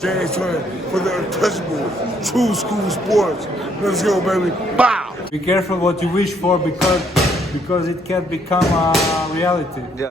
James Turner for the untouchable True School Sports. Let's go, baby. Bow! Be careful what you wish for because it can become a reality. Yeah.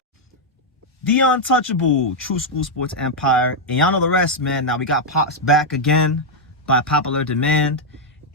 The untouchable True School Sports Empire. And y'all know the rest, man. Now we got Pops back again by popular demand.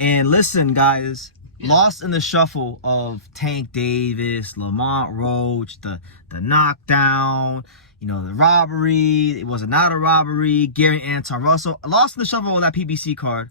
And listen, guys, lost in the shuffle of Tank Davis, Lamont Roach, the knockdown, you know, the robbery. It was not a robbery. Gary Anton Russell. Lost in the shuffle of that PBC card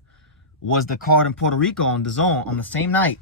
was the card in Puerto Rico on the zone on the same night.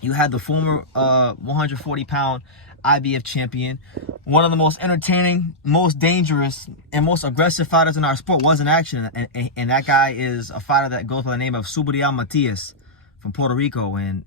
You had the former 140-pound IBF champion, one of the most entertaining, most dangerous, and most aggressive fighters in our sport was in action. And that guy is a fighter that goes by the name of Subriel Matias from Puerto Rico. And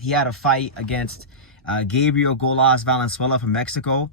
he had a fight against Gabriel Golas Valenzuela from Mexico.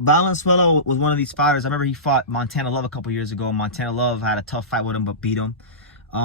Valenzuela was one of these fighters. I remember he fought Montana Love a couple years ago. Montana Love had a tough fight with him, but beat him.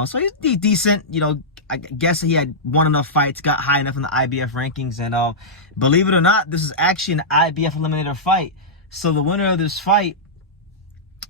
So he's decent, you know. I guess he had won enough fights, got high enough in the IBF rankings, and believe it or not, this is actually an IBF eliminator fight. So the winner of this fight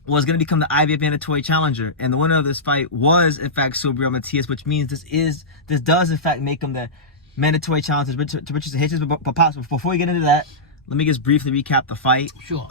was going to become the IBF mandatory challenger, and the winner of this fight was, in fact, Subriel Matias, which means this does, in fact, make him the mandatory challenger to Richardson Hitchins. But Pops, before we get into that, let me just briefly recap the fight. Sure.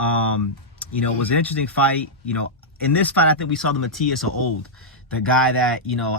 You know, it was an interesting fight. You know, in this fight, I think we saw the Matias of old, the guy that, you know,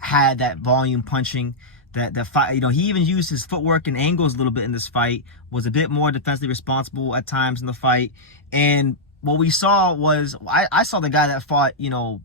had that volume punching, that fight. You know, he even used his footwork and angles a little bit in this fight, was a bit more defensively responsible at times in the fight. And what we saw was, I saw the guy that fought, you know,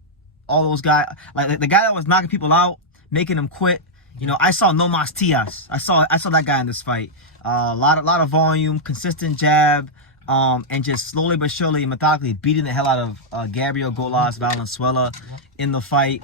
all those guys, like the guy that was knocking people out, making them quit. You know, I saw No Mas Tias. I saw that guy in this fight. A lot of volume, consistent jab, and just slowly but surely and methodically beating the hell out of Gabriel Golas Valenzuela in the fight.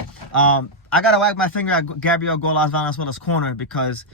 I gotta wag my finger at Gabriel Golas Valenzuela's corner because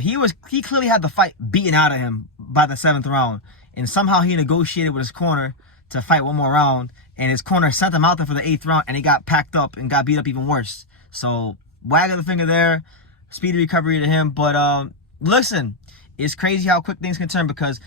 he clearly had the fight beaten out of him by the 7th round, and somehow he negotiated with his corner to fight one more round, and his corner sent him out there for the 8th round, and he got packed up and got beat up even worse. So wag of the finger there, speedy recovery to him. But listen, it's crazy how quick things can turn, because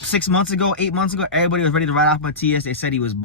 6 months ago, 8 months ago, everybody was ready to write off Matias. They said he was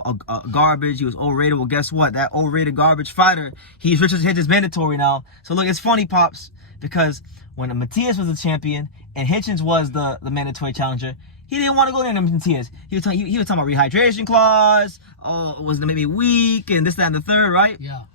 garbage. He was overrated. Well, guess what? That overrated garbage fighter, he's Richardson Hitchins mandatory now. So look, it's funny, Pops, because when Matias was the champion and Hitchins was the mandatory challenger, he didn't want to go there to Matias. He was talking about rehydration clause. Oh, it was maybe weak and this, that, and the third, right? Yeah.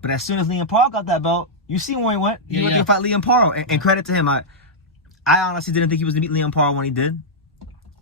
But as soon as Liam Parr got that belt, you see where he went. He went to fight Liam Parr, and credit to him. I honestly didn't think he was gonna beat Liam Parr when he did.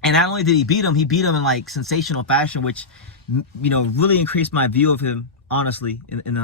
And not only did he beat him in like sensational fashion, which, you know, really increased my view of him, honestly, in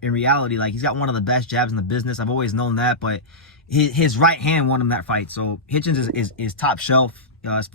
reality. Like, he's got one of the best jabs in the business. I've always known that, but his right hand won him that fight. So Hitchins is top shelf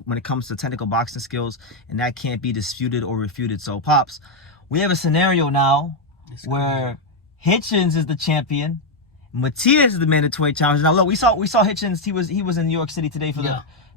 when it comes to technical boxing skills, and that can't be disputed or refuted. So, Pops, we have a scenario now where Hitchins is the champion, Matias is the mandatory challenger. Now, look, we saw Hitchins. He was in New York City today for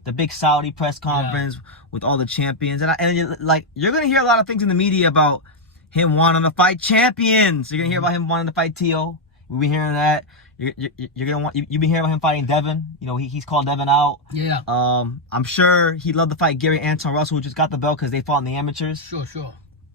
the big Saudi press conference with all the champions, and like, you're gonna hear a lot of things in the media about him wanting to fight champions. You're gonna hear about him wanting to fight Tio. We've been hearing that. You've been hearing about him fighting Devin. You know, he's called Devin out. Yeah. I'm sure he'd love to fight Gary Anton Russell, who just got the belt because they fought in the amateurs. Sure.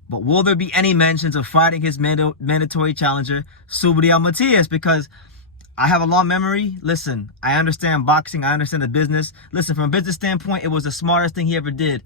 But will there be any mentions of fighting his mandatory challenger, Subriel Matias? Because I have a long memory. Listen, I understand boxing. I understand the business. Listen, from a business standpoint, it was the smartest thing he ever did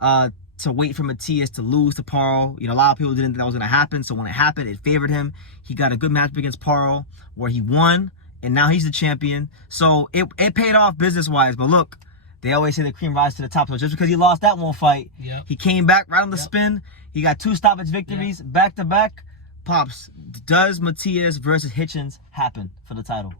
to wait for Matias to lose to Parle. You know, a lot of people didn't think that was going to happen. So when it happened, it favored him. He got a good match against Parle where he won, and now he's the champion. So it paid off business-wise. But look, they always say the cream rises to the top. So just because he lost that one fight, he came back right on the spin. He got 2 stoppage victories back-to-back. Pops, does Matias versus Hitchins happen for the title?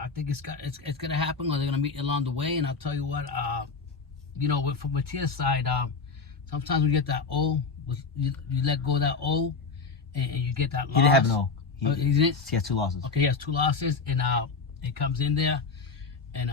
I think it's gonna happen, or they're gonna meet along the way. And I'll tell you what, you know, from Matias' side, sometimes we get that O, you let go of that O, and you get that loss. He didn't have an O. He has 2 losses. Okay, he has 2 losses, and it comes in there, and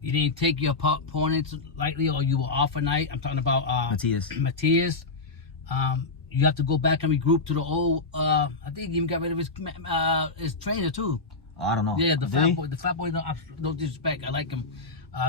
you didn't take your opponents lightly, or you were off a night. I'm talking about Matias. You have to go back and regroup to the old. I think he even got rid of his trainer too. I don't know. Yeah, the fat boy. The fat boy. No disrespect, I like him,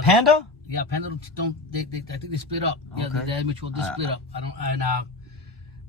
Panda? Yeah, Panda don't. I think they split up. Yeah, Okay. they mutual. They split up. I don't. And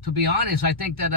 to be honest, I think that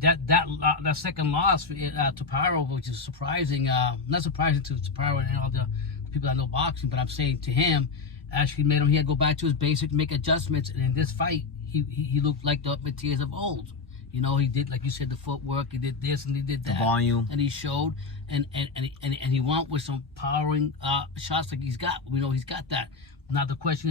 that second loss to Pyro, which is surprising. Not surprising to Pyro and all the people that know boxing, but I'm saying to him, actually made him. He had to go back to his basic, make adjustments, and in this fight, he looked like the Matias of old. You know, he did, like you said, the footwork. He did this and he did that. The volume. And he showed, and he went with some powering shots like he's got. We know he's got that. Now the question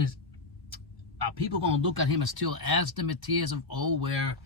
is, are people going to look at him as still as the Matias of old, where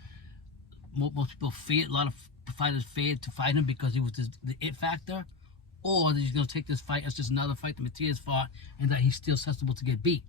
most people feared, a lot of fighters feared to fight him because he was the it factor, or they're just going to take this fight as just another fight that Matias fought and that he's still susceptible to get beat?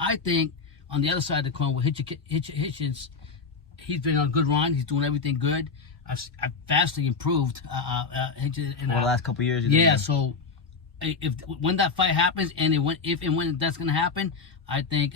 I think on the other side of the coin with Hitchins, he's been on a good run. He's doing everything good. I've vastly improved. Hitchins in Over the last couple of years. Yeah. So when that fight happens, and if and when that's gonna happen, I think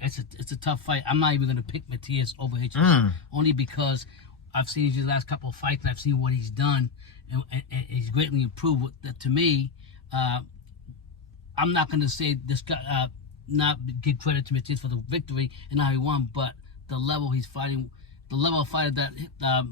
it's a tough fight. I'm not even gonna pick Matias over Hitchins, only because I've seen his last couple of fights and I've seen what he's done, and he's greatly improved. To me, I'm not gonna say this guy. Not give credit to Matias for the victory and how he won, but the level he's fighting, the level of fighter that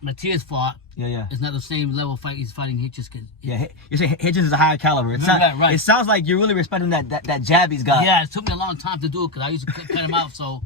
Matias fought, is not the same level of fight he's fighting Hitchins. Yeah, you're saying Hitchins is a higher caliber. Right. It sounds like you're really respecting that jab he's got. Yeah, it took me a long time to do it because I used to cut him out. So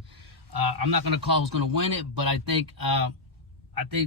I'm not gonna call who's gonna win it, but I think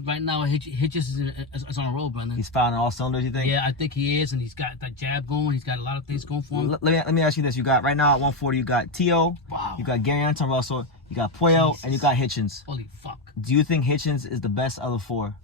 right now Hitchins is on a roll, Brendan. He's firing on all cylinders, you think? Yeah, I think he is, and he's got that jab going. He's got a lot of things going for him. Let me ask you this: you got right now at 140, you got Tio, you got Gary Anton Russell, you got Puello, and you got Hitchins. Holy fuck! Do you think Hitchins is the best of the four?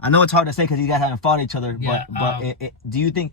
I know it's hard to say because you guys haven't fought each other, yeah, but do you think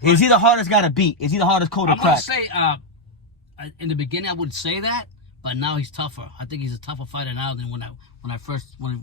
is he the hardest guy to beat? Is he the hardest code to crack? I'm gonna say in the beginning I would say that, but now he's tougher. I think he's a tougher fighter now than when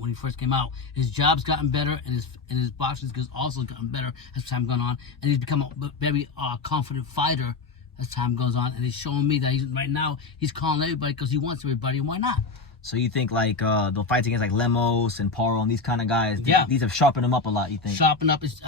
he first came out. His job's gotten better, and his boxing skills also gotten better as time gone on, and he's become a very confident fighter as time goes on. And he's showing me that right now he's calling everybody because he wants everybody, and why not? So you think like the fights against like Lemos and Paro and these kind of guys, yeah, these have sharpened him up a lot, you think? Sharpen up his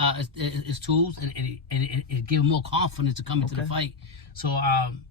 tools and it give him more confidence to come into the fight. So I'm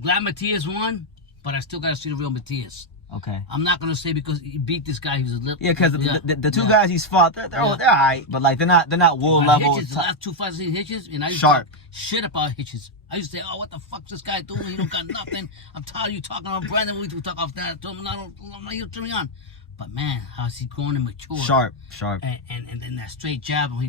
glad Matias won, but I still got to see the real Matias. Okay. I'm not gonna say because he beat this guy. He was a little. Yeah, because the two guys he's fought, they're all right, but like they're not world level. Hitchins, the last two fights in Hitchins, and I used sharp to talk shit about Hitchins. I used to say, "Oh, what the fuck's this guy doing? He don't got nothing." I'm tired of you talking about Brandon. We talk off that. I told him, I'm not here to turn me on. But man, how's he growing and mature? Sharp. And then that straight jab when he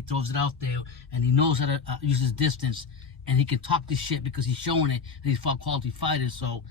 throws it out there, and he knows how to use his distance, and he can talk this shit because he's showing it. And he's fought quality fighters. So,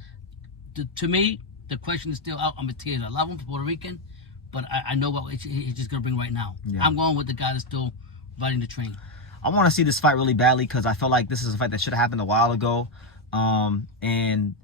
to me, the question is still out on Matias. I love him, Puerto Rican, but I know what he's just going to bring right now. Yeah. I'm going with the guy that's still riding the train. I want to see this fight really badly because I feel like this is a fight that should have happened a while ago. And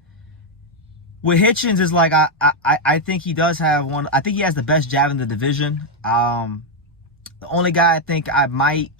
with Hitchins, is like I think he does have one. I think he has the best jab in the division. The only guy I think I might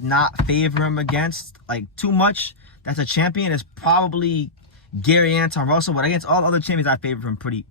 not favor him against like too much that's a champion is probably Gary Anton Russell, but against all other champions, I favor him pretty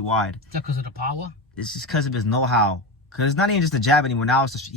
wide. Is that because of the power? It's just because of his know-how. Because it's not even just a jab anymore. Now it's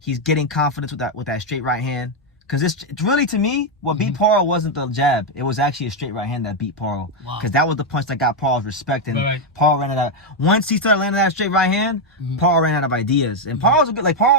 he's getting confidence with that straight right hand. Because it's really, to me, what beat Paro wasn't the jab. It was actually a straight right hand that beat Paro. Because that was the punch that got Paro's respect. And Paro ran out of... Once he started landing that straight right hand, Paro ran out of ideas. And Paro's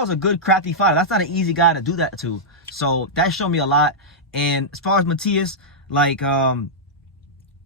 a good, crafty fighter. That's not an easy guy to do that to. So that showed me a lot. And as far as Matias... Like, there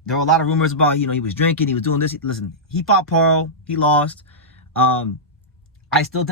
were a lot of rumors about, he was drinking, he was doing this. Listen, he fought Paro, he lost. I still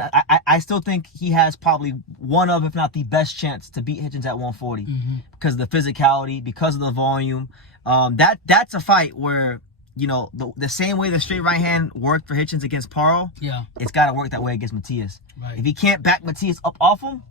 think he has probably one of, if not the best chance to beat Hitchins at 140 because of the physicality, because of the volume. That's a fight where, the same way the straight right hand worked for Hitchins against Paro, it's got to work that way against Matias. Right. If he can't back Matias up off him,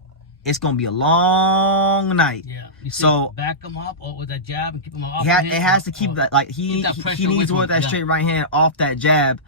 it's gonna be a long night. Yeah. So back him up or with that jab and keep him off. It has to keep that. Like he needs to work that straight right hand off that jab.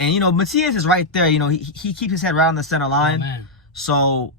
And Matias is right there. He keeps his head right on the center line. Oh, man. So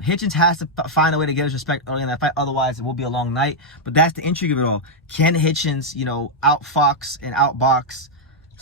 Hitchins has to find a way to get his respect early in that fight. Otherwise, it will be a long night. But that's the intrigue of it all. Can Hitchins, outfox and outbox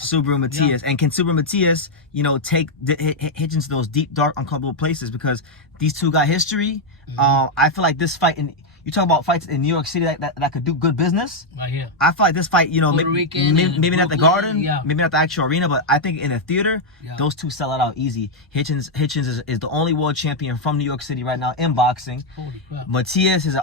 Subriel Matias. And can Subriel Matias, you know, take Hitchins to those deep, dark, uncomfortable places? Because these two got history. I feel like this fight, and you talk about fights in New York City that could do good business. Right here. I feel like this fight, you know, maybe not the Garden, yeah. maybe not the actual arena, but I think in a theater, those two sell it out easy. Hitchins is the only world champion from New York City right now in boxing. Holy crap. Matias is an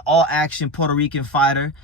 all-action Puerto Rican fighter.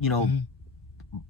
You know,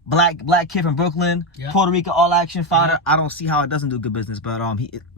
black kid from Brooklyn, Puerto Rican all-action fighter. I don't see how it doesn't do good business, but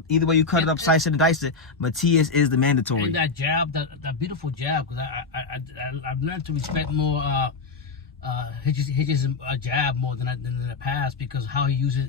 either way you cut it up, slice it and dice it, Matias is the mandatory. And that jab, that beautiful jab, because I've learned to respect more Hitchins a jab more than in the past, because how he uses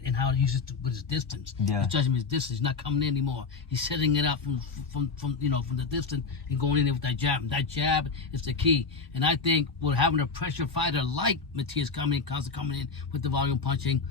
with his distance. Yeah. He's judging his distance. He's not coming in anymore. He's setting it up from the distance and going in there with that jab. And that jab is the key. And I think with having a pressure fighter like Matias coming in with the volume punching,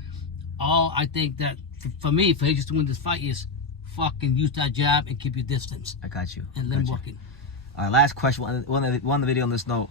I think that for me, for Hitchins to win this fight is fucking use that jab and keep your distance. I got you. And let him work it. All right, last question. One of the video on this note.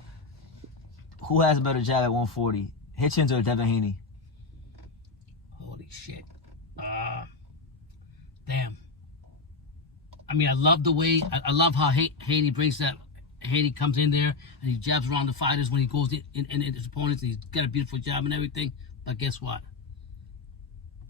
Who has a better jab at 140? Hitchins or Devin Haney? Holy shit. Damn. I mean, I love the way, I love how Haney brings that. Haney comes in there and he jabs around the fighters when he goes in his opponents. And he's got a beautiful jab and everything. But guess what?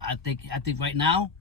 I think right now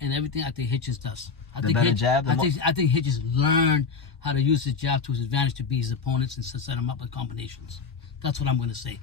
and everything, I think Hitchins does. I think Hitchins learned how to use his jab to his advantage to beat his opponents and set them up with combinations. That's what I'm going to say.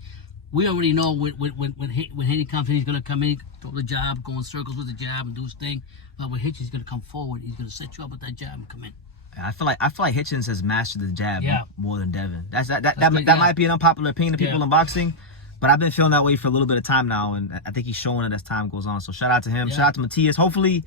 We already know when Haney comes in, he's going to come in, throw the jab, go in circles with the jab and do his thing. But when Hitchins, he's going to come forward. He's going to set you up with that jab and come in. I feel like Hitchins has mastered the jab more than Devin. That might be an unpopular opinion to people in boxing, but I've been feeling that way for a little bit of time now, and I think he's showing it as time goes on. So shout out to him. Shout out to Matias. Hopefully,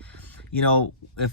you know, if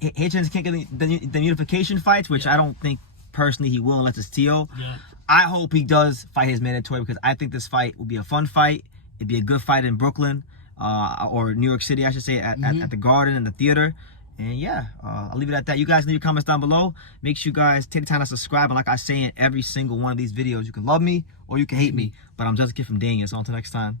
Hitchins can't get the unification fights, which I don't think personally he will unless it's Tio. Yeah. I hope he does fight his mandatory, because I think this fight will be a fun fight. It'd be a good fight in Brooklyn or New York City, I should say, at the Garden and the theater. And yeah, I'll leave it at that. You guys leave your comments down below. Make sure you guys take the time to subscribe. And like I say in every single one of these videos, you can love me or you can hate me. But I'm just a kid from Daniel. So until next time,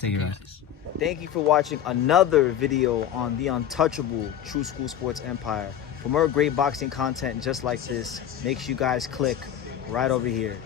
take care, guys. Thank you for watching another video on the untouchable True School Sports Empire. For more great boxing content just like this, make sure you guys click right over here.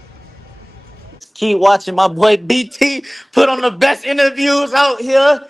Keep watching my boy BT put on the best interviews out here.